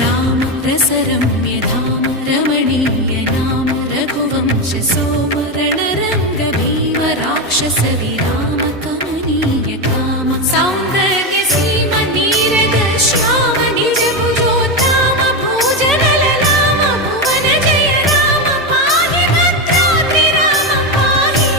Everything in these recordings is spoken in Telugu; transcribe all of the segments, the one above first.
राम रसरम्य धाम रमणीय नाम रघुवंश सोम रणरंग भीम राक्षस विराम कमनीय काम सौंदर्य सीम नीरद श्याम निज भुजोत्तम भोजनल नाम भुवन जय राम पाहि भद्रोऽपि राम पाहि।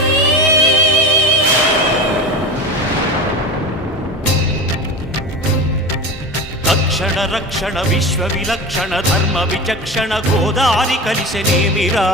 తక్షణ రక్షణ విశ్వ విలక్షణ ధర్మ విచక్షణ గోదారి కలిసెనేమిరా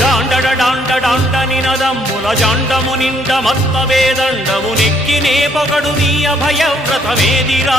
జాండడ డాండ డాండ నినదమ్ముల జాండము నిండ మత్త వేదండము నెక్కినే పొగడు నీ అభయవ్రతమేదిరా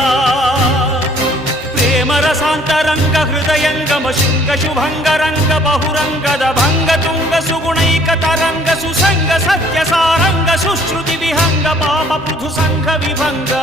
ప్రేమ రసాంతరంగ హృదయంగమ శృంగ శుభంగరంగ బహురంగద భంగ తుంగ సుగుణైక తరంగ సుసంగ సత్య సారంగ సుశ్రుతి విహంగ పాప పృథు సంఘ విభంగ